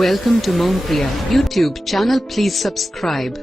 Welcome to Mompriya YouTube channel. Please subscribe.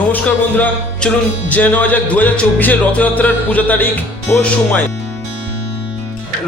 নমস্কার বন্ধুরা, চলুন জেনে নেওয়া যাক 2024-এর রথযাত্রার পূজা তারিখ ও সময়।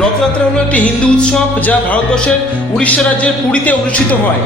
রথযাত্রা হলো একটি হিন্দু উৎসব যা ভারতবর্ষের উড়িষ্যা রাজ্যের পুরীতে অনুষ্ঠিত হয়।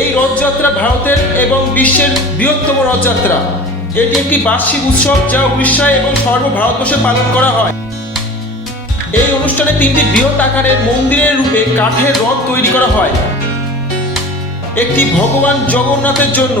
এই রথযাত্রা ভারতের এবং বিশ্বের বৃহত্তম রথযাত্রা। এটি একটি বার্ষিক উৎসব যা উড়িষ্যায় এবং সর্বভারতবর্ষে পালন করা হয়। এই অনুষ্ঠানে তিনটি বৃহৎ আকারের মন্দিরের রূপে কাঠের রথ তৈরি করা হয়। একটি ভগবান জগন্নাথের জন্য,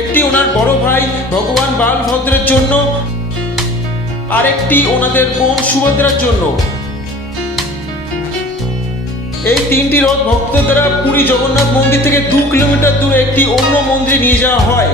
একটি ওনার বড় ভাই ভগবান বালভদ্রের জন্য, আরেকটি ওনাদের বোন সুভদ্রার জন্য। এই তিনটি রথ ভক্তদের দ্বারা পুরী জগন্নাথ মন্দির থেকে 2 কিলোমিটার দূরে একটি অন্য মন্দিরে নিয়ে যাওয়া হয়।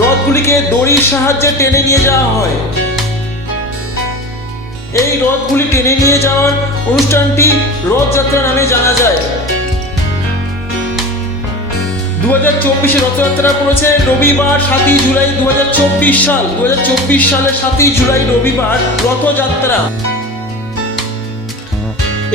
রথগুলিকে দড়ির সাহায্যে টেনে নিয়ে যাওয়া হয়। এই রথগুলি টেনে নিয়ে যাওয়ার অনুষ্ঠানটি রথযাত্রা নামে জানা যায়। 2024 রথযাত্রা পড়েছে রবিবার 7ই জুলাই 2024 সাল। 2024 সালের 7ই জুলাই রবিবার রথযাত্রা।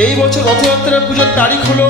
এই বছর রথযাত্রার পুজোর তারিখ হলো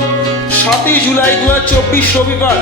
7ই জুলাই 2024 রবিবার।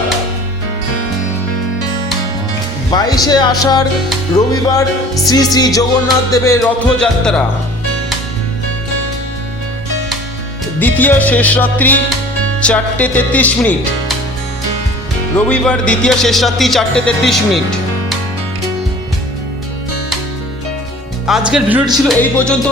22শে আষাঢ় রবিবার শ্রী শ্রী জগন্নাথ দেবের রথযাত্রা। দ্বিতীয় শেষ রাত্রি 4:33 মিনিট। রবিবার দ্বিতীয় শেষ রাত্রি 4:33 মিনিট। আজকের ভিডিওটি ছিল এই পর্যন্ত।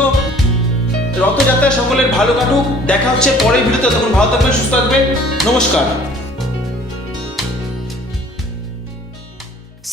রথযাত্রা সকলের ভালো কাটুক। দেখা হচ্ছে পরের ভিডিওতে। তখন ভালো থাকবেন, সুস্থ থাকবেন। নমস্কার।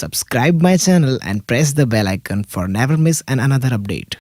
Subscribe my channel and press the bell icon for never miss another update.